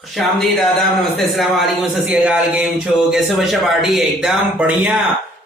शामदी आदाब नमस्ते अस्सलाम वालेकुम सत श्री अकाल। गेम छो कैसे बच्चा पार्टी एकदम बढ़िया।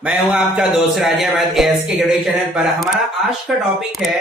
मैं हूं आपका दोस्त राजा अहमद एएसके ग्रेड चैनल पर। हमारा आज का टॉपिक है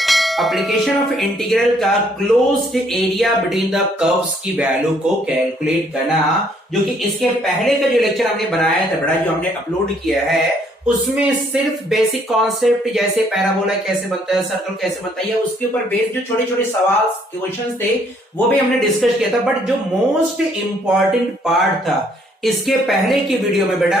एप्लीकेशन ऑफ इंटीग्रल का closed area between the curves की वैल्यू को कैलकुलेट करना, जो कि इसके पहले का जो लेक्चर हमने बनाया था बड़ा, जो हमने अपलोड किया है, उसमें सिर्फ बेसिक कॉन्सेप्ट जैसे पैराबोला कैसे बनता है, सर्कल कैसे बनता है, या उसके ऊपर बेस्ड जो छोटे छोटे सवाल क्वेश्चंस थे वो भी हमने डिस्कस किया था। बट जो मोस्ट इंपॉर्टेंट पार्ट था इसके पहले की वीडियो में बेटा,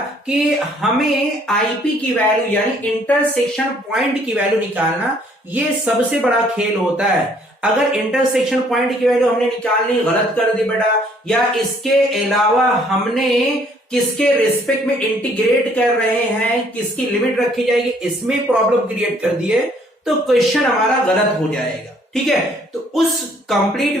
कि हमें आईपी की वैल्यू यानी इंटरसेक्शन पॉइंट की वैल्यू निकालना, ये सबसे बड़ा खेल होता है। अगर इंटरसेक्शन पॉइंट की वैल्यू हमने निकालनी गलत कर दी बेटा, या इसके अलावा हमने किसके रिस्पेक्ट में इंटीग्रेट कर रहे हैं, किसकी लिमिट रखी जाएगी, इसमें प्रॉब्लम क्रिएट कर दिए तो क्वेश्चन हमारा गलत हो जाएगा। ठीक है, तो उस कंप्लीट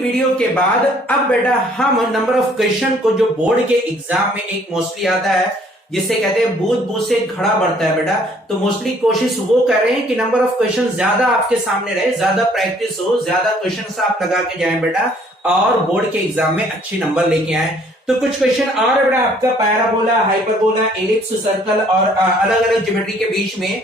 वीडियो के बाद अब बेटा हम नंबर ऑफ क्वेश्चन को, जो बोर्ड के एग्जाम में एक मोस्टली आता है जिससे कहते हैं बूंद बूंद से घड़ा बढ़ता है बेटा, तो मोस्टली कोशिश वो कर रहे हैं कि नंबर ऑफ क्वेश्चन ज्यादा आपके सामने रहे, ज्यादा प्रैक्टिस हो, ज्यादा क्वेश्चन आप लगा के जाए बेटा, और बोर्ड के एग्जाम में अच्छे नंबर लेके आए। तो कुछ क्वेश्चन और है बेटा आपका पैराबोला, हाइपरबोला, एलिप्स, सर्कल और अलग अलग ज्योमेट्री के बीच में।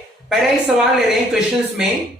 पहला ही सवाल ले रहे हैं क्वेश्चंस में।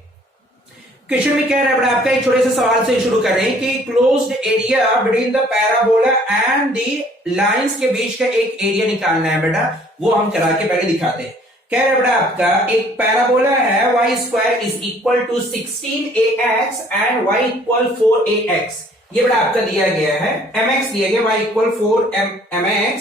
क्वेश्चन में क्या है बेटा आपका, एक छोटे से सवाल से शुरू कर रहे हैं कि closed area between the parabola and the lines के बीच का एक एरिया निकालना है बेटा, वो हम करा के पहले दिखाते हैं। क्या है बेटा आपका, एक पैराबोला है y square is equal to 16ax and y equal 4ax। ये बेटा आपका दिया गया है, mx दिया गया, y इक्वल 4mx।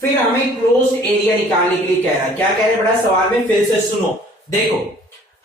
फिर हमें क्लोज्ड एरिया निकालने के लिए कह रहा है। क्या कह रहे हैं बेटा सवाल में, फिर से सुनो। देखो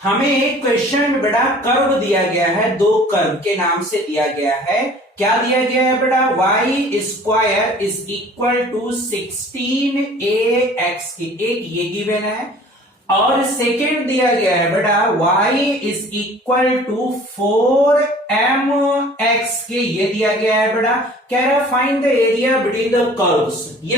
हमें एक क्वेश्चन में बेटा कर्व दिया गया है, दो कर्व के नाम से दिया गया है। क्या दिया गया है बेटा, y square is equal to 16ax की, एक ये गिवन है, और सेकेंड दिया गया है बेटा y is equal to 4mx के, ये दिया गया है बेटा। कह रहा find the area between the curves, ये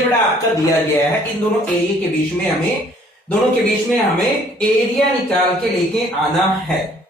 बेटा आपका दिया गया है। इन दोनों एरिया के बीच में हमें, दोनों के बीच में हमें एरिया निकाल के लेके आना है।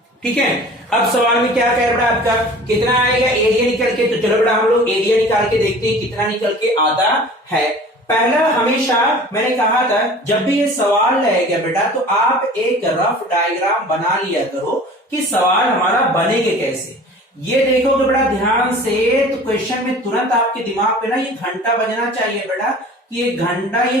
ठीक है, अब सवाल में क्या कह रहा है आपका, कितना आएगा एरिया निकल के। तो चलो बेटा हम लोग एरिया निकाल के देखते हैं कितना निकल के आता है। पहला, हमेशा मैंने कहा था जब भी ये सवाल रहेगा बेटा, तो आप एक रफ डायग्राम बना लिया करो कि सवाल हमारा बनेंगे कैसे। ये देखोगे बेटा ध्यान से, तो क्वेश्चन में तुरंत आपके दिमाग पे ना ये घंटा बजना चाहिए बेटा, कि ये घंटा, ये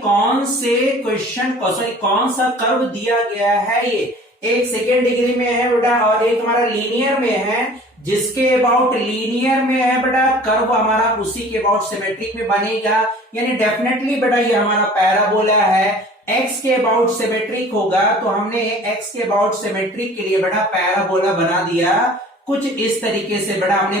कौन से क्वेश्चन, सॉरी कौन सा कर्व दिया गया है। ये एक सेकेंड डिग्री में है बेटा, और एक हमारा लीनियर में है, जिसके अबाउट लीनियर में है बेटा कर्व हमारा, उसी के अबाउट सिमेट्रिक में बनेगा। यानी डेफिनेटली बेटा ये हमारा पैराबोला है, एक्स के अबाउट सिमेट्रिक होगा, तो हमने एक्स के अबाउट सिमेट्रिक के लिए बेटा पैराबोला बना दिया। कुछ इस तरीके से बेटा हमने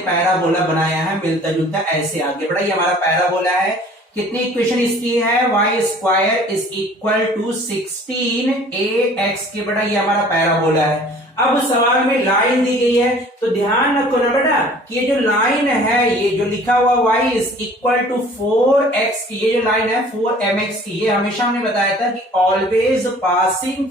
पैराबोला बनाया है, मिलता जुलता ऐसे आगे बेटा ये हमारा पैराबोला है। कितनी इक्वेशन इसकी है, y square is equal to 16ax के बेटा, ये हमारा पैराबोला है। अब सवाल में लाइन दी गई है, तो ध्यान रखो ना बेटा कि ये जो लाइन है, ये जो लिखा हुआ y is equal to 4x की, ये जो लाइन है 4mx की, ये हमेशा हमने बताया था कि always passing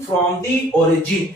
from the origin.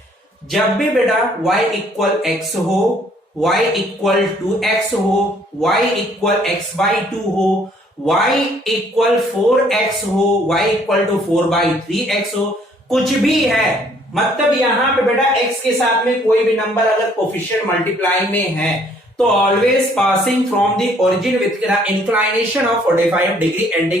जब भी बेटा y इक्वल x हो, y इक्वल टू x हो, y इक्वल x/2 हो, y इक्वल 4x हो, y इक्वल टू 4/3x हो, कुछ भी है, मतलब यहां पे बेटा x के साथ में कोई भी नंबर अगर कोफिशिएंट मल्टीप्लाई में है, तो always passing from the origin with inclination of 45 degree anti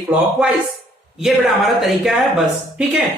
clockwise. ये बेटा हमारा तरीका है बस। ठीक है,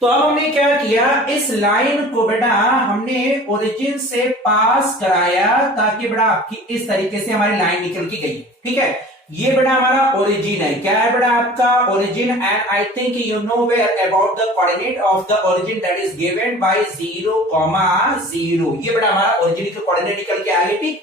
तो अब हमने क्या किया, इस लाइन को बेटा हमने ओरिजिन से पास कराया, ताकि बेटा आपकी इस तरीके से हमारी लाइन निकल के गई। ठीक है, ये बेटा हमारा ओरिजिन है। क्या है बेटा आपका origin, and I think you know where about the coordinate of the origin that is given by 0,0। ये बेटा हमारा ओरिजिन का कोऑर्डिनेट निकल के आ गया। ठीक,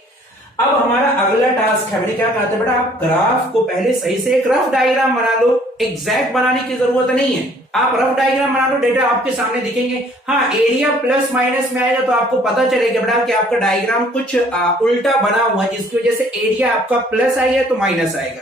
अब हमारा अगला टास्क है, मैंने क्या कहा था बेटा, आप ग्राफ को पहले सही से एक रफ डायग्राम बना लो। एग्जैक्ट बनाने की जरूरत नहीं है, आप रफ डायग्राम बना लो, डेटा आपके सामने दिखेंगे। हाँ, एरिया प्लस माइनस में आएगा तो आपको पता चलेगा बेटा कि आपका डायग्राम कुछ उल्टा बना हुआ है, जिसकी वजह से एरिया आपका प्लस आएगा तो माइनस आएगा।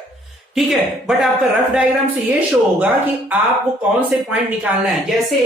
ठीक है, बट आपका रफ डायग्राम से ये शो होगा कि आपको कौन से पॉइंट निकालना है। जैसे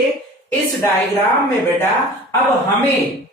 इस डायग्राम में बेटा अब हमें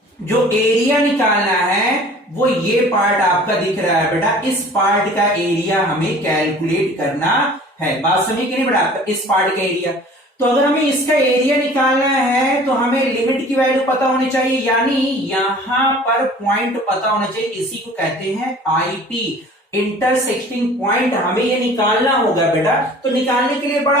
जो एरिया निकालना है वो ये पार्ट आपका दिख रहा है बेटा, इस पार्ट का एरिया हमें कैलकुलेट करना है। बात समझ कि नहीं बेटा, आपका इस पार्ट का एरिया। तो अगर हमें इसका एरिया निकालना है तो हमें लिमिट की वैल्यू पता होनी चाहिए, यानी यहां पर पॉइंट पता होना चाहिए, इसी को कहते हैं आईपी, इंटरसेक्टिंग पॉइंट। हमें ये निकालना होगा बेटा। तो निकालने के लिए बड़ा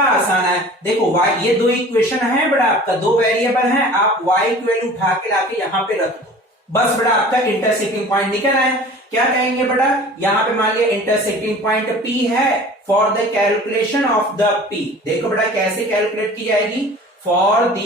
आसान है, देखो y, ये दो इक्वेशन है बेटा, आपका दो वेरिएबल है, आप y की वैल्यू उठा के लाके यहां पे रख दो, बस बेटा आपका इंटरसेक्टिंग पॉइंट निकल आया। क्या कहेंगे बेटा, यहां पे मान लिया इंटरसेक्टिंग पॉइंट P है, for the calculation of the P। देखो बेटा कैसे कैलकुलेट की जाएगी, for the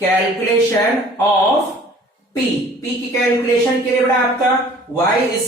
calculation of P की कैलकुलेशन के लिए बेटा आपका y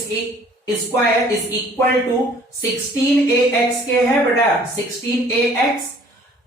square is equal to 16ax के है बेटा, 16ax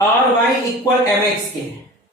और y इक्वल mx के,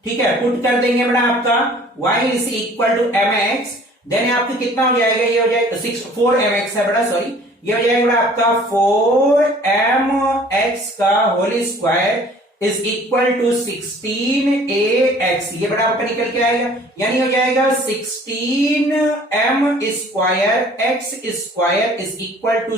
ठीक है। पुट कर देंगे बेटा आपका y is equal to mx, then आपका कितना हो जाएगा, ये हो जाएगा 4mx है बेटा, सॉरी, ये हो जाएगा बेटा आपका 4mx का whole square is equal to 16ax, ये बेटा आपका निकल के आएगा, यानी हो जाएगा 16m square x square is equal to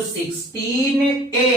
16a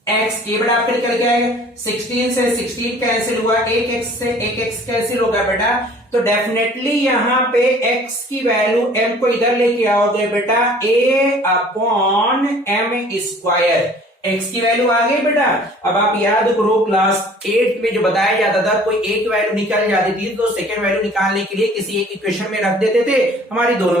x, ये बेटा आपका निकल के आएगा। 16 से 16 कैंसिल हुआ, एक x से एक x कैंसिल होगा बेटा, तो डेफिनेटली यहां पे x की वैल्यू m को इधर लेके आओगे बेटा, a upon m square, x की वैल्यू आ गई बेटा। अब आप याद करो क्लास 8 में जो बताया जाता था, कोई एक वैल्यू निकल जाती थी तो सेकेंड वैल्यू निकालने के लिए किसी एक इक्वेशन में रख देते थे, हमारी दोनों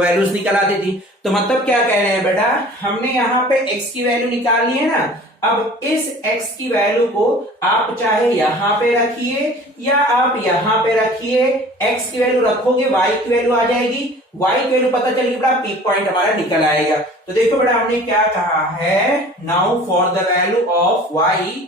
वैल्यूज निकल आती थी। तो मतलब क्या कह रहे हैं बेटा, हमने यहाँ पे x की वैल्यू निकालनी है ना, अब इस x की वैल्यू को आप चाहे यहां पे रखिए या आप यहां पे रखिए, x की वैल्यू रखोगे y की वैल्यू आ जाएगी, y की वैल्यू पता चलेगी बेटा, P पॉइंट हमारा निकल आएगा। तो देखो बेटा हमने क्या कहा है, now for the value of y,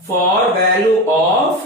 for value of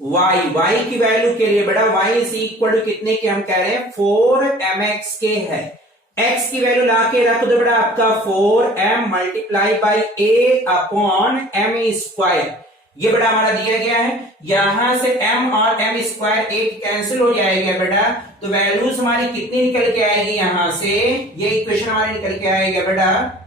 y की वैल्यू के लिए बेटा y इज इक्वल टू कितने के हम कह रहे हैं, 4mx के है, x की वैल्यू लाके रख दो बेटा आपका 4m multiply by a upon m square, ये बेटा हमारा दिया गया है। यहां से m और m स्क्वायर एक कैंसिल हो जाएगा बेटा, तो वैल्यूज हमारी कितनी निकल के आएगी, यहां से ये इक्वेशन हमारी निकल के आएगा बेटा,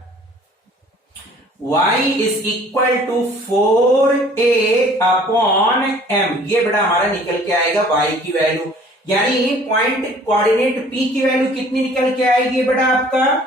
y is equal to 4a upon m, ये बेटा हमारा निकल के आएगा y की वैल्यू, यानी पॉइंट कोऑर्डिनेट P की वैल्यू कितनी निकल के आएगी बेटा आपका,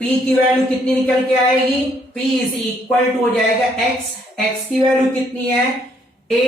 P की वैल्यू कितनी निकल के आएगी, P इज इक्वल टू हो जाएगा x की वैल्यू कितनी है, a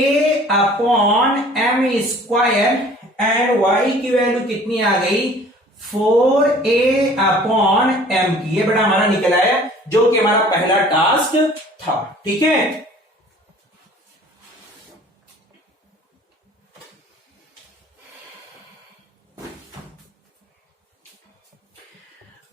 upon m square, and y की वैल्यू कितनी आ गई, 4a अपॉन m की, ये बेटा हमारा निकल आया, जो कि हमारा पहला टास्क था, ठीक है।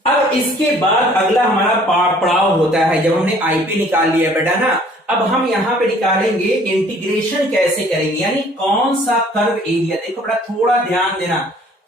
अब इसके बाद अगला हमारा पड़ाव होता है, जब हमने आईपी निकाल लिया बेटा ना, अब हम यहां पे निकालेंगे इंटीग्रेशन कैसे करेंगे, यानी कौन सा कर्व एरिया। देखो बेटा थोड़ा ध्यान देना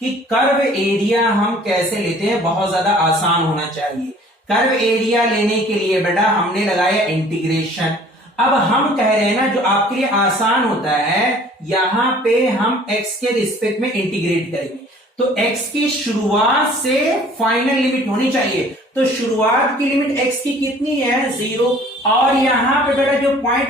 कि कर्व एरिया हम कैसे लेते हैं, बहुत ज्यादा आसान होना चाहिए। कर्व एरिया लेने के लिए बेटा हमने लगाया इंटीग्रेशन। अब हम कह रहे हैं ना, जो आपके लिए आसान होता है, यहां पे हम x के रिस्पेक्ट में इंटीग्रेट करेंगे, तो x की शुरुआत से फाइनल लिमिट होनी चाहिए, तो शुरुआत की लिमिट x की कितनी है, 0, और यहां पे बेटा जो पॉइंट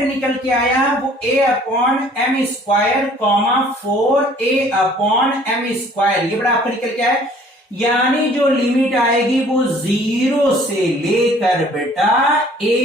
निकल के आया वो a upon m square comma 4a upon m square, ये बेटा आपका निकल के आया, यानी जो लिमिट आएगी वो 0 से लेकर बेटा a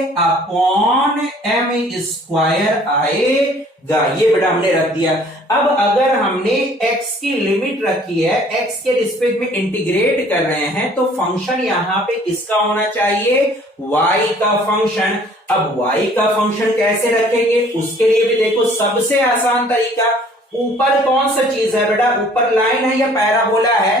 अपॉन m स्क्वायर आएगा, ये बेटा हमने रख दिया। अब अगर हमने x की लिमिट रखी है, x के रिस्पेक्ट में इंटीग्रेट कर रहे हैं, तो फंक्शन यहां पे किसका होना चाहिए, y का फंक्शन। अब y का फंक्शन कैसे रखेंगे, उसके लिए भी देखो सबसे आसान तरीका, ऊपर कौन सा चीज है बेटा, ऊपर लाइन है या पैराबोला है,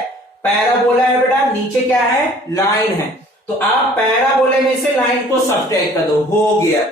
पैराबोला है बेटा, नीचे क्या है, लाइन है, तो आप पैराबोले में से लाइन को सब्ट्रैक्ट कर दो, हो गया,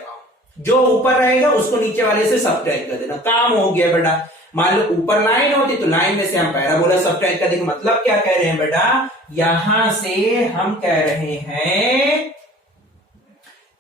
जो ऊपर रहेगा उसको नीचे वाले से सब्ट्रैक्ट कर देना, काम हो गया बेटा। मान लो ऊपर लाइन होती तो लाइन में से हम पैराबोला सब्ट्रैक्ट कर देंगे, मतलब क्या कह रहे हैं बेटा, यहां से हम कह रहे हैं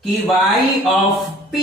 कि y of p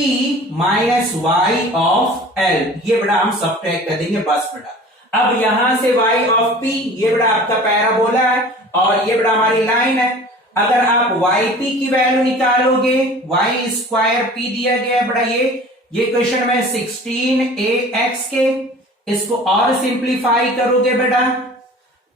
minus y of l, ये बड़ा हम सब्ट्रैक्ट कर देंगे बस बड़ा। अब यहां से y ऑफ p, ये बड़ा आपका पैराबोला है और ये बड़ा हमारी लाइन है। अगर आप yp की वैल्यू निकालोगे, y स्क्वायर p दिया गया है बड़ा, ये क्वेश्चन में 16ax के, इसको और सिंप्लीफाई करोगे बेटा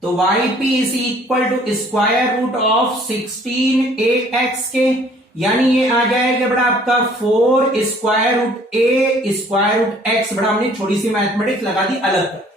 तो yp is equal to square root of 16ax के, यानी ये आ जाएगा बड़ा आपका 4 square root a square root x। बड़ा हमने छोटी सी मैथमेटिक्स लगा दी अलग कर।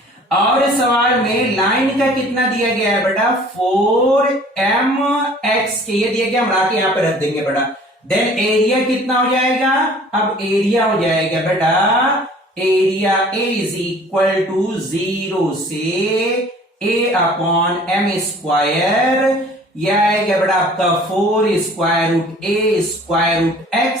और सवाल में लाइन का कितना दिया गया है बेटा 4mx के, ये दिया गया, हम लाके यहां पे रख देंगे बेटा। देन एरिया कितना हो जाएगा, अब एरिया हो जाएगा बेटा, area A is equal to 0 से a अपॉन m स्क्वायर, यह आएगा बेटा आपका 4 square root a square root x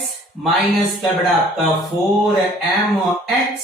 minus का बेटा आपका 4mx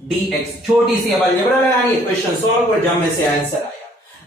dx। छोटी सी अब अलजेब्रा लगानी है, क्वेश्चन सॉल्व कर, जब में से आंसर आया।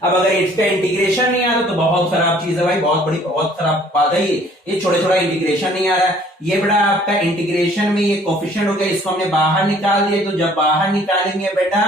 अब अगर इसका इंटीग्रेशन नहीं आता तो बहुत खराब चीज है भाई, बहुत बड़ी बहुत खराब बात है ये छोटे छोटा इंटीग्रेशन नहीं आ रहा है। ये बड़ा आपका इंटीग्रेशन में ये कोफिशिएंट हो गया, इसको हमने बाहर निकाल दिया। तो जब बाहर निकालेंगे बेटा,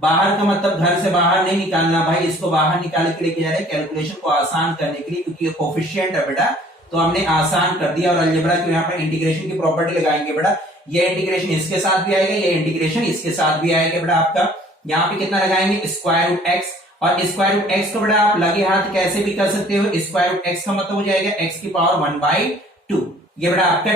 बाहर का मतलब घर से बाहर नहीं निकालना भाई, इसको बाहर निकाल के लेके जा रहे हैं कैलकुलेशन को आसान करने के लिए, क्योंकि ये कोफिशिएंट है बेटा, तो हमने आसान कर दिया। और अलजेब्रा के यहाँ पर इंटीग्रेशन की प्रॉपर्टी लगाएंगे बेटा, ये इंटीग्रेशन इसके साथ भी आएगा, ये इंटीग्रेशन इसके साथ भी आएगा बेटा आपका। यहाँ पे कितना लगाएंगे स्क्वायर रूट एक्स, और स्क्वायर रूट एक्स को बेटा आप लगे हाथ कैसे भी कर सकते हो, स्क्वायर रूट एक्स का मतलब हो जाएगा एक्स की पावर 1/2, ये बेटा आपका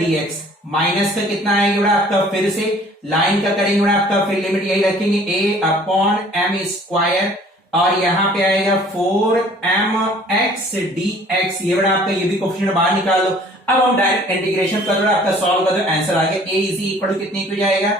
dx। माइनस का कितना आएगा बेटा आपका, फिर से लाइन का करेंगे बेटा आपका, फिर लिमिट यही रखेंगे a अपॉन m स्क्वायर, और यहाँ पे आएगा 4mx dx, ये बेटा आपका, ये भी कोफिशिएंट बाहर निकाल दो। अब हम डायरेक्ट इंटीग्रेशन कर रहे हैं, आपका सॉल्व कर दो, आंसर आ गया a इज इक्वल टू कितनी हो जाएगा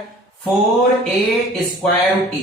4a square root t,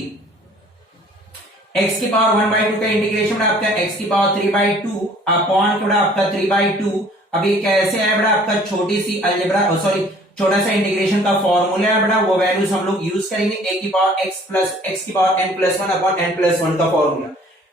x की पावर 1/2 का इंटीग्रेशन आपका x की पावर 3/2 अपॉन थोड़ा आपका 3/2। अब ये कैसे है बेटा आपका, छोटी सी अलजेब्रा सॉरी छोटा सा इंटीग्रेशन का फॉर्मूला है बेटा, वो वैल्यूज हम लोग यूज करेंगे, a की पावर x प्लस x की पावर n+1 अपॉन n+1 का फॉर्मूला,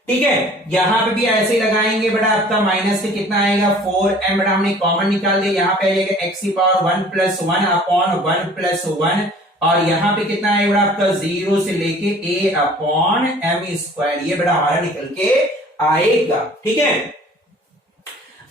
ठीक है। यहां पे भी ऐसे ही लगाएंगे बेटा आपका, माइनस से कितना आएगा 4m, बेटा हमने कॉमन निकाल दिया, यहाँ पे आएगा x की पावर 1+1 अपॉन 1+1, और यहाँ पे कितना आएगा बेटा आपका 0 से लेके a अपॉन m स्क्वायर, ये बेटा हमारा निकल के आएगा, ठीक है।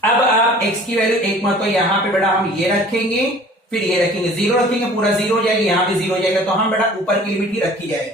अब आप x की वैल्यू एक मत, तो यहाँ पे बेटा हम ये रखेंगे, फिर ये रखेंगे, 0 रखेंगे, पूरा 0 हो जाएगा, यहाँ भी 0 हो जाएगा, तो हम बेटा ऊपर की लिमिट ही रखी जाएगी।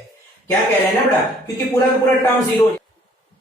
क्या कह रहे हैं ना बेटा, क्योंकि पूरा का पूरा टर्म 0।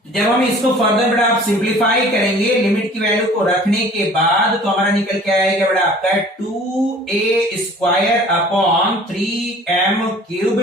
जब हम इसको फर्दर बेटा आप सिंप्लीफाई करेंगे लिमिट की वैल्यू को रखने के बाद, तो हमारा निकल के आएगा बेटा आपका 2a square upon 3m cube,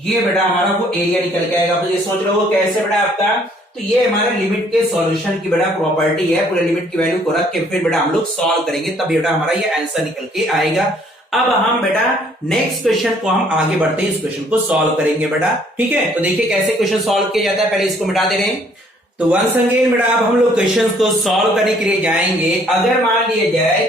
ये बेटा हमारा वो एरिया निकल के आएगा। तो ये सोच रहे हो कैसे बेटा आपका, तो ये हमारा लिमिट के सॉल्यूशन की बेटा प्रॉपर्टी है, पूरे लिमिट की वैल्यू को रख के फिर बेटा हम लोग सॉल्व करेंगे, तब बेटा हमारा ये आंसर निकल के आएगा। अब हम बेटा नेक्स्ट क्वेश्चन को हम आगे बढ़ते हैं, इस क्वेश्चन को सॉल्व करेंगे बेटा, ठीक है। तो देखिए कैसे क्वेश्चन सॉल्व किया जाता है, पहले इसको मिटा दे रहे हैं। तो वंस अगेन बेटा अब हम लोग क्वेश्चंस को सॉल्व करने के लिए जाएंगे। अगर मान लिया जाए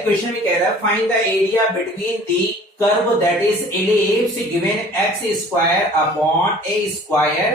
क्वेश्चन में कह रहा है find the area between the curve that is ellipse given x square upon a square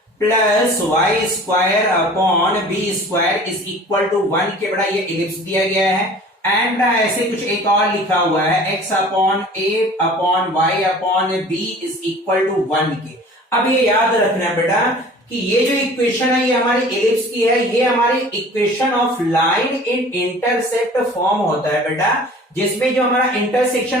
plus y square upon b square is equal to 1 के बेटा ये एलिप्स दिया गया है, एंड ऐसे कुछ एक और लिखा हुआ है x upon a upon y upon b is equal to 1 के। अब ये याद रखना है बेटा कि ये जो इक्वेशन है ये हमारी एलिप्स की है, ये हमारी equation of line in intercept form होता है बेटा, जिसमें जो हमारा intersection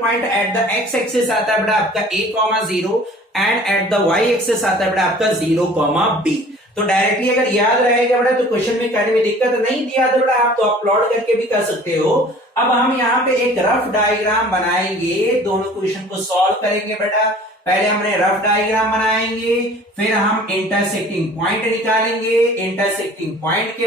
point at the x axis आता है बेटा आपका a,0 and at the y axis आता है बेटा आपका 0,b। तो डायरेक्टली अगर याद रहेगा बेटा तो क्वेश्चन में करने में दिक्कत नहीं, दिया तो बेटा आप तो अपलोड करके भी कर सकते हो। अब हम यहाँ पे एक रफ डायग्राम बनाएंगे, दोनों क्वेश्चन को सॉल्व करेंगे बेटा। पहले हमने रफ डायग्राम बनाएंगे, फिर हम इंटरसेक्टिंग पॉइंट निकालेंगे, इंटरसेक्टिंग पॉइंट के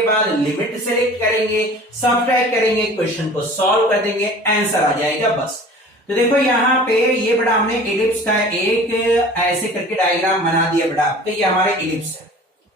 बाद लिमिट सेलेक्ट करेंगे, सब्ट्रैक्ट करेंगे, क्वेश्चन को सॉल्व कर देंगे, आंसर आ जाएगा बस। तो देखो यहाँ पे ये बेटा हमने एलिप्स का एक ऐसे करके डायग्राम बना दिया बेटा, तो ये हमारे एलिप्स है,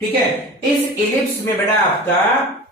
ठीक है। इस एलिप्स में बेटा आपका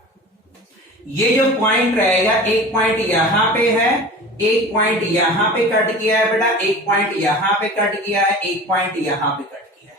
ये जो पॉइंट रहेगा, एक पॉइंट यहां पे है, एक पॉइंट यहां पे कट किया है बेटा, एक पॉइंट यहां पे कट किया है, एक पॉइंट यहां पे कट किया है,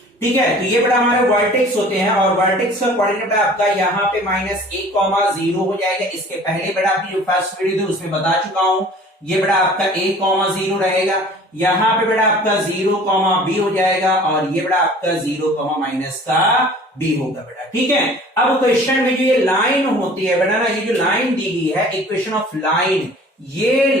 ठीक है, तो ये बड़ा हमारे वर्टेक्स होते हैं और वर्टेक्स का कोऑर्डिनेट आपका यहाँ पे -1,0 हो जाएगा। इसके पहले बड़ा आपकी जो फर्स्ट वीडियो थी उसमें बता चुका हूं, ये बड़ा आपका 1,0 रहेगा, यहाँ पे बड़ा आपका 0,b हो जाएगा और ये बड़ा आपका 0,-b होगा बेटा। ठीक है, अब क्वेश्चन में जो ये लाइन होती है बेटा ना, ये जो लाइन दी गई है इक्वेशन ऑफ लाइन, ये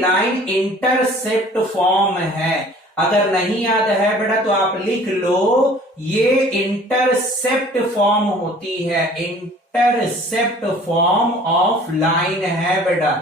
लाइन इंटरसेप्ट फॉर्म है। अगर नहीं याद है बेटा तो आप लिख लो, ये इंटरसेप्ट फॉर्म होती है, इंटरसेप्ट फॉर्म ऑफ लाइन है बेटा,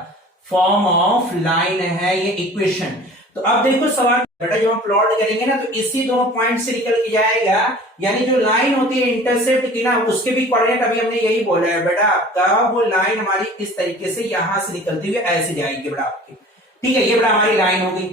फॉर्म ऑफ लाइन है ये इक्वेशन। तो अब देखो सवाल बेटा, जब हम प्लॉट करेंगे ना तो इसी दोनों पॉइंट से निकल के जाएगा, यानी जो लाइन होती है इंटरसेप्ट की ना, उसके भी कोऑर्डिनेट अभी हमने यही बोला है बेटा आपका, वो लाइन हमारी इस तरीके से यहां से निकलती हुई ऐसे जाएगी बेटा आपकी। ठीक है, ये बेटा हमारी लाइन होगी।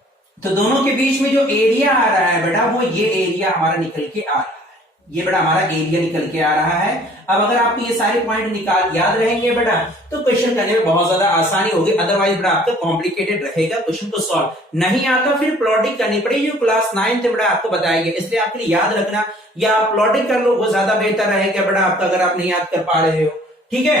तो दोनों के बीच में जो एरिया आ रहा है बेटा, वो ये एरिया हमारा निकल के आ रहा है, ये बेटा हमारा एरिया निकल के आ रहा है। अब अगर आपको ये सारे पॉइंट निकाल याद रहेंगे बेटा तो क्वेश्चन करने में बहुत ज्यादा आसानी होगी, अदरवाइज बेटा आपका कॉम्प्लिकेटेड रहेगा क्वेश्चन को सॉल्व नहीं आता, फिर प्लॉटिंग करनी पड़ेगी जो क्लास 9 बेटा आपको बताएंगे। इसलिए आपके लिए याद रखना, या आप प्लॉटिंग कर लो वो ज्यादा बेहतर रहेगा बेटा आपका, अगर आप नहीं याद कर पा रहे हो। ठीक है,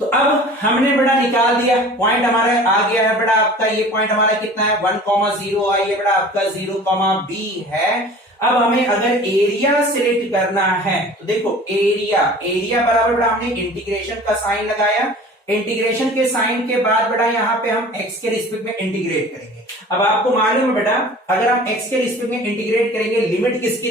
तो अब हमने बेटा निकाल दिया, पॉइंट हमारा आ गया है बेटा आपका, ये पॉइंट हमारा कितना है 1,0 है, ये बेटा आपका 0,b है। अब हमें अगर एरिया सिलेक्ट करना है तो देखो एरिया, एरिया बराबर बेटा हमने इंटीग्रेशन का साइन लगाया, इंटीग्रेशन के साइन के बाद बेटा यहाँ पे हम x के रिस्पेक्ट में इंटीग्रेट करेंगे। अब आपको मालूम है बेटा, अगर हम x के रिस्पेक्ट में इंटीग्रेट करेंगे, लिमिट किसकी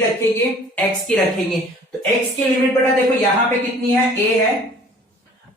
रखेंगे, x की रखेंगे। तो x की लिमिट बेटा देखो यहाँ पे कितनी है, a है,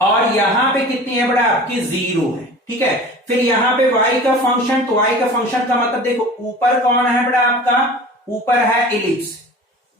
और यहां पे कितनी है बेटा आपकी 0 है। ठीक है, फिर यहां पे y का फंक्शन, तो y का फंक्शन का मतलब देखो ऊपर कौन है बेटा आपका, ऊपर है इलिप्स,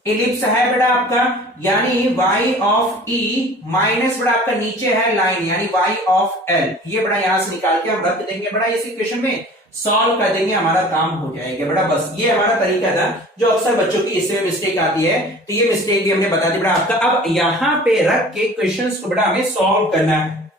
इलिप्स है बेटा आपका, यानी y ऑफ e माइनस बेटा आपका नीचे है लाइन, यानी y ऑफ l। ये बेटा यहां से निकाल के हम रख देंगे बेटा, इस इक्वेशन में सॉल्व कर देंगे, हमारा काम हो जाएगा बेटा। बस ये हमारा तरीका था जो अक्सर बच्चों की इसमें मिस्टेक आती है, तो ये मिस्टेक भी हमने बता दी बेटा आपका। अब यहां पे रख के क्वेश्चंस को बेटा हमें सॉल्व करना है।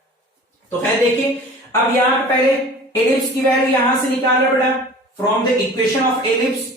तो खैर देखिए, अब यहां पे पहले एलिप्स की वैल्यू यहां से निकालो बेटा, from the equation of ellipse.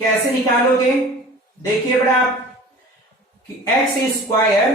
कैसे निकालोगे, देखिए बेटा आप कि x square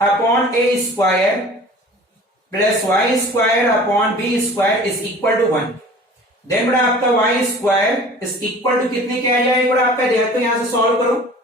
upon a square plus y square upon b square is equal to 1। Then बेटा आपका y square is equal to कितने के आ जाएगा बेटा आपका, देखो यहां से सॉल्व करो,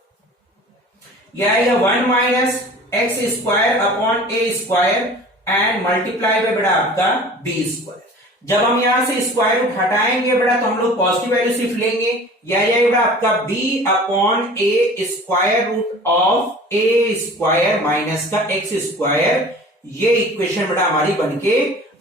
यह आएगा 1 minus x square upon a square and multiply by बेटा आपका बी स्क्वायर। जब हम यहां से स्क्वायर रूट हटाएंगे बेटा तो हम लोग पॉजिटिव वैल्यू सिर्फ लेंगे, यह जाएगा आपका b upon a square root of a square minus का एक्स स्क्वायर। ये इक्वेशन बेटा हमारी बनके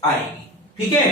आएगी। ठीक है,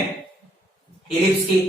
इलिप्स की।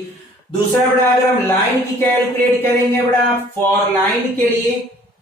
दूसरा बेटा अगर हम लाइन की कैलकुलेट करेंगे बेटा फॉर लाइन के लिए,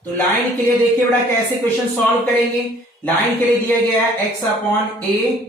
तो लाइन के लिए देखिए बेटा कैसे क्वेश्चन सॉल्व करेंगे। लाइन के लिए दिया गया है x upon a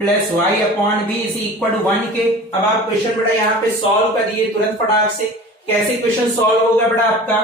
plus y upon b is equal to 1 के। अब आप क्वेश्चन बेटा यहाँ पे सॉल्व कर दिए तुरंत फटाक से। कैसे क्वेश्चन सॉल्व होगा बेटा आपका,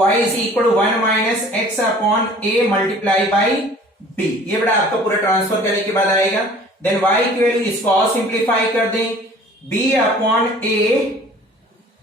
y is equal to 1 minus x upon a multiply by b. ये बेटा आपका पूरा ट्रांसफर करने के बाद आएगा। देन y की वैल्यू इसको और सिंप्लीफाई कर दें, b अपॉन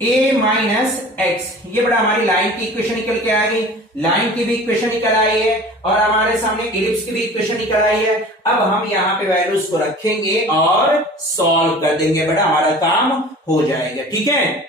ए माइनस एक्स। ये बड़ा हमारी लाइन की इक्वेशन निकल के आ गई, लाइन की भी इक्वेशन निकल आई है और हमारे सामने इलिप्स की भी इक्वेशन निकल आई है। अब हम यहाँ पे वैल्यूज को रखेंगे और सॉल्व कर देंगे बेटा, हमारा काम हो जाएगा। ठीक है,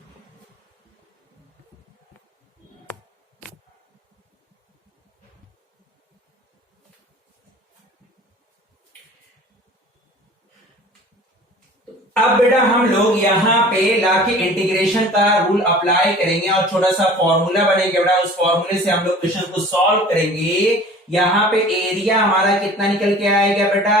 अब बेटा हम लोग यहाँ पे लाके इंटीग्रेशन का रूल अप्लाई करेंगे और छोटा सा फॉर्मूला बनेगा बेटा, उस फॉर्मूले से हम लोग क्वेश्चन को सॉल्व करेंगे। यहाँ पे एरिया हमारा कितना निकल के आएगा बेटा,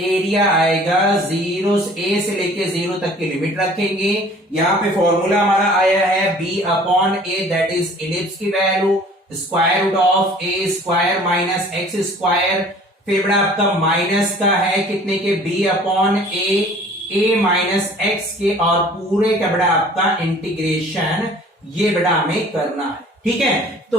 एरिया आएगा 0 a से लेके 0 तक की लिमिट रखेंगे। यहाँ पे फॉर्मूला हमारा आया है b upon a, that is ellipse की value square root of a square minus x square. फिर बेटा आपका माइनस का है कितने के, b upon a a minus x के और पूरे का बेटा आपका इंटीग्रेशन ये बेटा हमें करना है। ठीक है, तो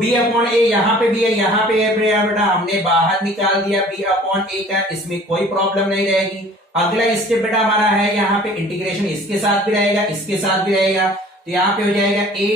b अपॉन ए यहां पे भी है, यहां पे है बेटा, हमने बाहर निकाल दिया b अपॉन ए का, इसमें कोई प्रॉब्लम नहीं रहेगी। अगला स्टेप बेटा हमारा है यहाँ पे इंटीग्रेशन, इसके साथ भी रहेगा, इसके साथ भी रहेगा, तो यहाँ पे हो जाएगा a,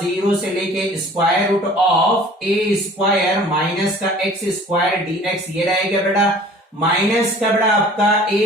0 से लेके square root of a square minus का x स्क्वायर dx, ये रहेगा बेटा, माइनस का बेटा आपका a,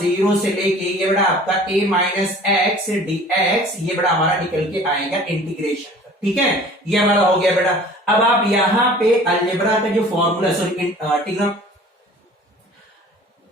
0 से लेके ये बेटा आपका a माइनस एक्स dx, ये बेटा हमारा निकल के आएगा इंटीग्रेशन। ठीक है, ये हमारा हो गया बेटा। अब आप यहाँ पे अलजेब्रा का जो फॉर्मूला, सॉरी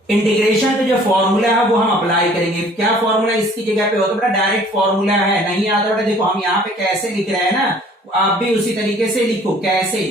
इंटीग्रेशन का जो फॉर्मूला है वो हम अप्लाई करेंगे। क्या फॉर्मूला इसकी जगह पे होता है बेटा? डायरेक्ट फॉर्मूला है, नहीं आता बेटा, देखो हम यहाँ पे कैसे लिख रहे हैं ना, आप भी उसी तरीके से लिखो। कैसे?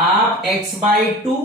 आप x/2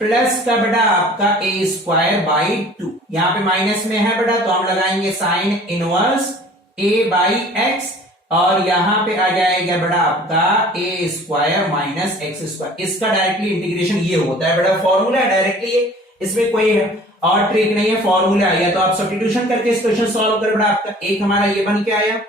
प्लस का बेटा आपका a स्क्वायर बाई 2, यहाँ पे माइनस में है बेटा, तो हम लगाएंगे sine inverse a by x, और यहां पे आ जाएगा बेटा आपका a square minus x square. इसका डायरेक्टली इंटीग्रेशन ये होता है बेटा, फॉर्मूला है डायरेक्टली, इसमें कोई और ट्रिक नहीं है, फॉर्मूला है। या तो आप सब्स्टिट्यूशन करके इस क्वेश्चन सॉल्व कर बेटा, आपका एक हमारा ये बन के आया।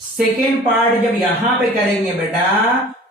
सेकेंड पार्ट जब यहां पे करेंगे बेटा,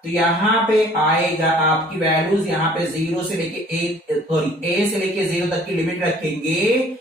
तो यहां पे आएगा आपकी वैल्यूज, यहाँ पे 0 से लेके a से लेके 0 तक की लिमिट रखेंगे,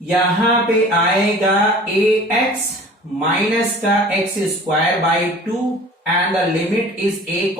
यहां पे आएगा ax माइनस का x square by 2 and the limit is a,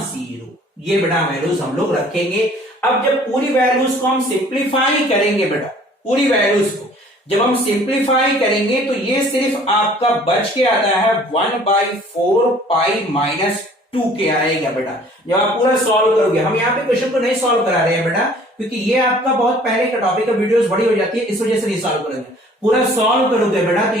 0, ये बेटा वैल्यूज हम लोग रखेंगे। अब जब पूरी वैल्यूज को हम सिंप्लीफाई करेंगे बेटा, पूरी वैल्यूज को जब हम सिंप्लीफाई करेंगे तो ये सिर्फ आपका बच के आता है 1/4 पाई माइनस 2 के आएगा बेटा। जब आप पूरा सॉल्व करोगे, हम यहाँ पे क्वेश्चन को नहीं सॉल्व करा रहे हैं बेटा, क्योंकि ये आपका बहुत पहले का टॉपिक है, वीडियोस बड़ी हो जाती है, इस वजह से नहीं सॉल्व करेंगे। पूरा सॉल्व करोगे बेटा तो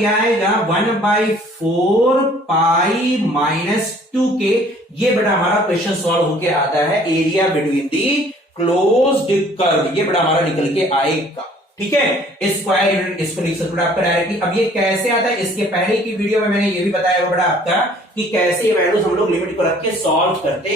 यह आएगा 1/4 पाई माइनस 2 के, ये बेटा हमारा क्वेश्चन सॉल्व होके आता है area between the closed curve, ये बेटा हमारा निकल के आएगा। ठीक है, स्क्वायर यूनिट इसको लिख सकते हो आपका डायरेक्टली। अब ये कैसे आता है, इसके पहले की वीडियो में मैंने ये भी बताया बेटा आपका कि कैसे ये वैल्यूज हम लोग लिमिट को रख के सॉल्व करते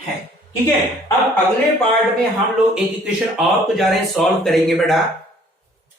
हैं। ठीक है, अब अगले पार्ट में हम लोग एक इक्वेशन और को जा रहे हैं सॉल्व करेंगे बेटा,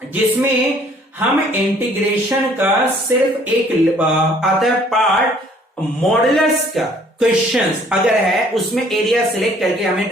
जिसमें हम इंटीग्रेशन का सिर्फ एक आता है पार्ट, मॉडुलस का क्वेश्चंस अगर है उसमें एरिया सिलेक्ट करके हमें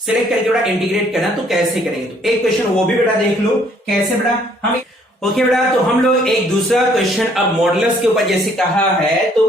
सिलेक्ट करके बेटा इंटीग्रेट करना, तो कैसे करेंगे, तो एक क्वेश्चन वो भी बेटा देख लो कैसे बेटा हम। ओके बेटा, तो हम लोग एक दूसरा क्वेश्चन अब मॉडुलस के ऊपर जैसे कहा है, तो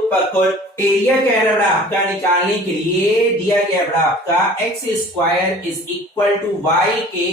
एरिया क्या है बेटा आपका निकालने के लिए दिया गया बेटा आपका x square is equal to y के,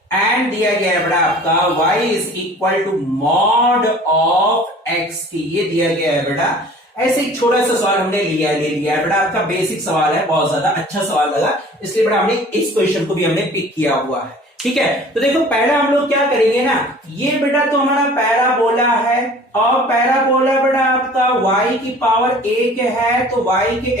एंड दिया गया है बेटा आपका y is equal to mod of x की, ये दिया गया है बेटा। ऐसे एक छोटा सा सवाल हमने ले लिया है बेटा, आपका बेसिक सवाल है, बहुत ज्यादा अच्छा सवाल लगा, इसलिए बेटा हमने इस क्वेश्चन को भी हमने पिक किया हुआ है। ठीक है, तो देखो पहला हम लोग क्या करेंगे ना, ये बेटा तो हमारा पैराबोला है, और पैराबोला बेटा आपका y की पावर 1 है, तो y के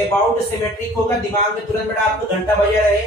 अबाउट सिमेट्रिक होगा, दिमाग में तुरंत बेटा आपको घंटा बजा रहे।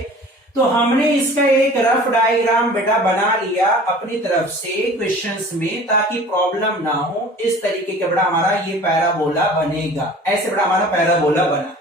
तो हमने इसका एक रफ डायग्राम बेटा बना लिया अपनी तरफ से क्वेश्चंस में, ताकि प्रॉब्लम ना हो। इस तरीके का बेटा हमारा ये पैराबोला बनेगा, ऐसे बेटा हमारा पैराबोला बना।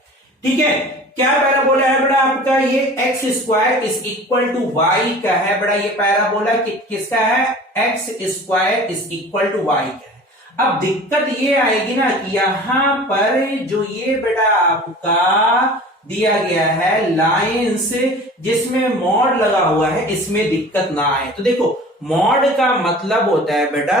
ठीक है, क्या पैराबोला है बेटा आपका, ये x square is equal to y का है बेटा, ये पैराबोला किसका है, x square is equal to y का है। अब दिक्कत ये आएगी ना कि यहां पर जो ये बेटा आपका दिया गया है लाइंस जिसमें मॉड लगा हुआ है, इसमें दिक्कत ना आए। तो देखो मॉड का मतलब होता है बेटा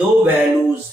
दो वैल्यूज,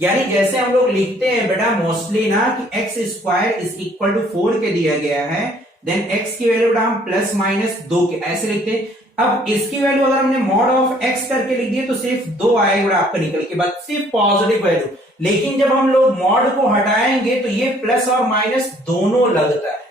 यानी जैसे हम लोग लिखते हैं बेटा मोस्टली ना कि x square is equal to 4 के दिया गया है, देन एक्स की वैल्यू बेटा हम प्लस माइनस 2 के ऐसे लिखते हैं। अब इसकी वैल्यू अगर हमने मॉड ऑफ एक्स करके लिख दिए तो सिर्फ 2 आएगा बेटा आपका निकल के बाद, सिर्फ पॉजिटिव वैल्यू। लेकिन जब हम लोग मॉड को हटाएंगे तो ये प्लस और माइनस दोनों लगता है।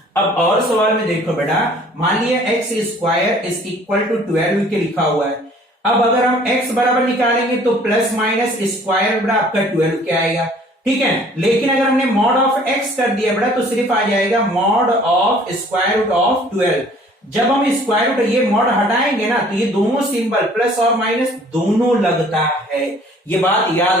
अब और सवाल में देखो बेटा, मान लिया x square is equal to 12 के लिखा हुआ है। अब अगर हम x बराबर निकालेंगे तो प्लस माइनस स्क्वायर बेटा आपका 12 के आएगा। ठीक है, लेकिन अगर हमने मॉड ऑफ x कर दिया बेटा तो सिर्फ आ जाएगा mod of square root of 12। जब हम स्क्वायर रूट ये मॉड हटाएंगे ना तो ये दोनों सिंबल प्लस और माइनस दोनों लगता है। ये बात याद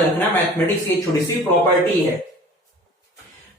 रखना, मैथमेटिक्स की छोटी सी प्रॉपर्टी है।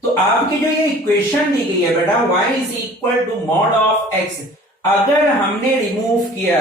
तो आपकी जो ये इक्वेशन दी गई है बेटा y is equal to mod of x, अगर हमने रिमूव किया,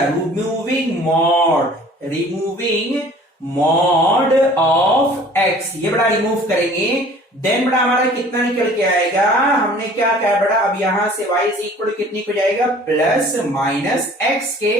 रिमूविंग मॉड ऑफ एक्स, ये बड़ा रिमूव करेंगे, देन बड़ा हमारा कितना निकल के आएगा, हमने क्या कहा बड़ा, अब यहां से y इज इक्वल कितनी को जाएगा, प्लस माइनस एक्स के।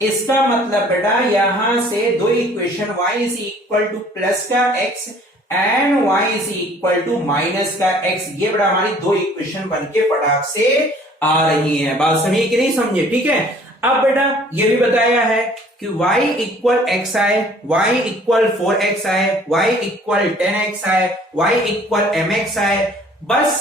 इसका मतलब बेटा यहां से दो equation y is equal to plus का x and y is equal to minus का x, ये बड़ा हमारी दो इक्वेशन बनके फटाक से आ रही है। बात समझे कि नहीं समझे? ठीक है। अब बेटा ये भी बताया है कि y इक्वल एक्स आए, y इक्वल 4x आए, y इक्वल 10x आए, y इक्वल mx आए, बस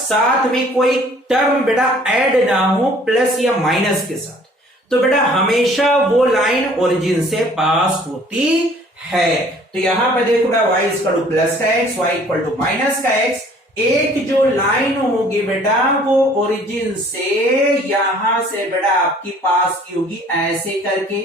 साथ में कोई टर्म बेटा ऐड ना हो प्लस या माइनस के साथ, तो बेटा हमेशा वो लाइन ओरिजिन से पास होती है। तो यहां पर देखो बेटा y इक्वल टू प्लस का x, y equal to minus का x, एक जो लाइन होगी बेटा वो ओरिजिन से यहां से बेटा आपकी पास की होगी ऐसे करके,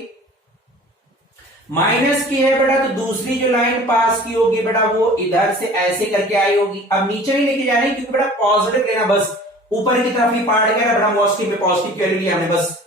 माइनस की है बेटा तो दूसरी जो लाइन पास की होगी बेटा वो इधर से ऐसे करके आई होगी। अब नीचे नहीं लेके जाने क्योंकि बेटा पॉजिटिव लेना, बस ऊपर की तरफ ही पार्ट गया बेटा पॉजिटिव में, पॉजिटिव क्यों लिया हमने बस।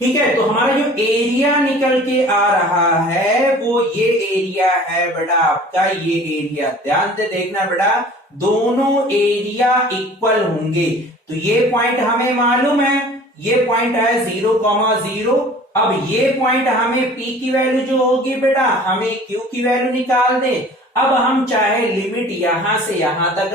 ठीक है, तो हमारा जो एरिया निकल के आ रहा है वो ये एरिया है बेटा आपका, ये एरिया ध्यान से देखना बेटा, दोनों एरिया इक्वल होंगे। तो ये पॉइंट हमें मालूम है, ये पॉइंट है 0,0। अब ये पॉइंट हमें P की वैल्यू जो होगी बेटा हमें Q की वैल्यू निकाल दे। अब हम चाहे लिमिट यहां से यहां तक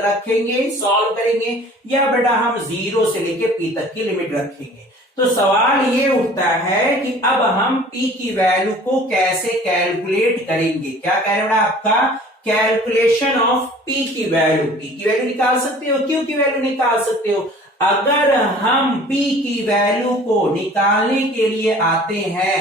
रखेंगे, सॉल्व करेंगे, या बेटा हम 0 से लेके P तक की लिमिट रखेंगे। तो सवाल ये उठता है कि अब हम P की वैल्यू को कैसे कैलकुलेट करेंगे। क्या कह रहे हैं आपका, कैलकुलेशन ऑफ P की वैल्यू। P की वैल्यू निकाल सकते हो, Q की वैल्यू निकाल सकते हो। अगर हम P की वैल्यू को निकालने के लिए आते हैं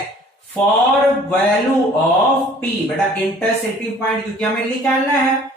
फॉर वैल्यू ऑफ P, बेटा इंटरसेक्टिंग पॉइंट क्योंकि हमें निकालना है।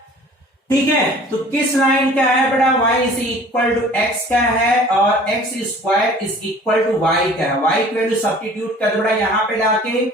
ठीक है, तो किस लाइन का है बेटा, y is equal to x का है और x square is equal to y का है। y की वैल्यू सब्स्टिट्यूट कर बेटा यहां पे लाके,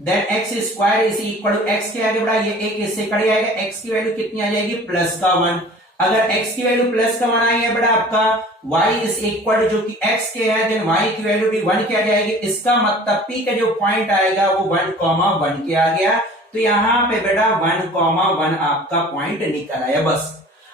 then x square is equal to x के आगे बेटा ये एक इससे कट जाएगा, x की वैल्यू कितनी आ जाएगी, प्लस का 1। अगर x की वैल्यू प्लस का 1 आई है बेटा आपका, y इज इक्वल जो कि x के है, देन y की वैल्यू भी 1 के आ जाएगी। इसका मतलब P का जो पॉइंट आएगा वो 1,1 के आ गया। तो यहां पे बेटा 1,1 आपका पॉइंट निकल आया बस।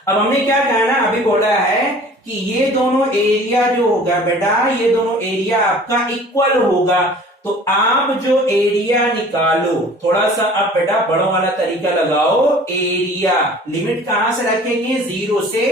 अब हमने क्या कहा ना, अभी बोला है कि ये दोनों एरिया जो होगा बेटा, ये दोनों एरिया आपका इक्वल होगा। तो आप जो एरिया निकालो, थोड़ा सा आप बेटा बड़ों वाला तरीका लगाओ, एरिया लिमिट कहां से रखेंगे, 0 से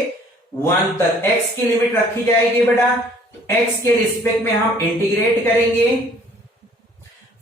1 तक x की लिमिट रखी जाएगी बेटा। तो x के रिस्पेक्ट में हम इंटीग्रेट करेंगे।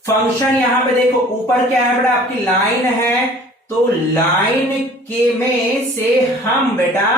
फंक्शन यहां पे देखो ऊपर क्या है बेटा, आपकी लाइन है, तो लाइन के में से हम बेटा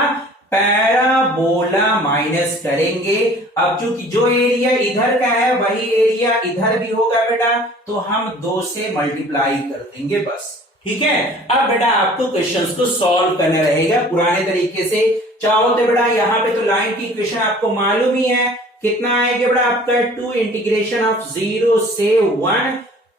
पैराबोला माइनस करेंगे। अब चूंकि जो एरिया इधर का है वही एरिया इधर भी होगा बेटा, तो हम 2 से मल्टीप्लाई कर देंगे बस। ठीक है, अब बेटा आपको क्वेश्चंस को सॉल्व करना रहेगा पुराने तरीके से। चाहो तो बेटा यहाँ पे तो लाइन की इक्वेशन आपको मालूम ही है, कितना आएगा बेटा आपका 2 इंटीग्रेशन ऑफ 0 से 1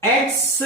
x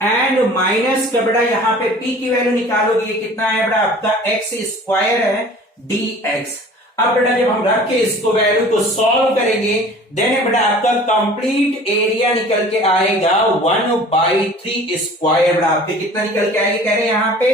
एंड माइनस का बेटा यहाँ पे P की वैल्यू निकालोगे, कितना है बेटा आपका x स्क्वायर है dx। अब बेटा जब हम रख के इसको वैल्यू को सॉल्व करेंगे, देन बेटा आपका कंप्लीट एरिया निकल के आएगा 1/3 स्क्वायर। बेटा आपके कितना निकल के आएगा, कह रहे हैं यहाँ पे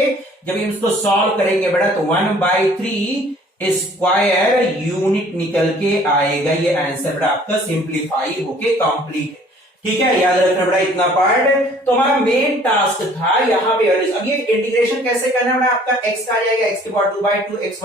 जब हम इसको सॉल्व करेंगे बेटा तो 1/3 स्क्वायर यूनिट निकल के आएगा। ये आंसर बेटा आपका सिंप्लीफाई होके कंप्लीट है। ठीक है, याद रखना बेटा इतना पार्ट। तो हमारा मेन टास्क था यहाँ पे, अब ये इंटीग्रेशन कैसे करना है बेटा, आपका x का आ जाएगा x के पावर 2/2, x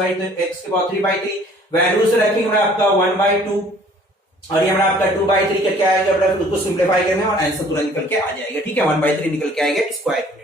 के पावर 3/3, वैल्यूज रखेंगे बेटा आपका 1/2 और ये बेटा आपका 2/3 का क्या आएगा बेटा, उसको सिंप्लीफाई करना और आंसर तुरंत निकल के आ जाएगा। ठीक है, 1/3 निकल के आएगा स्क्वायर यूनिट।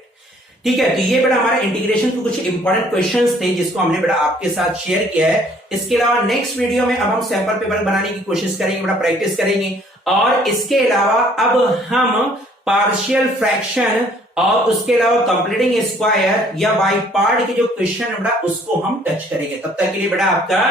ठीक है, तो ये बेटा हमारा इंटीग्रेशन के कुछ इंपॉर्टेंट क्वेश्चंस थे जिसको हमने बेटा आपके साथ शेयर किया है। इसके अलावा नेक्स्ट वीडियो में अब हम सैंपल पेपर बनाने की कोशिश करेंगे बेटा, प्रैक्टिस करेंगे। और इसके अलावा अब हम पार्शियल फ्रैक्शन और उसके अलावा कंप्लीटिंग स्क्वायर या बाय पार्ट के जो क्वेश्चन है बेटा उसको हम टच करेंगे। तब तक के लिए बेटा आपका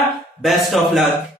बेस्ट ऑफ लक।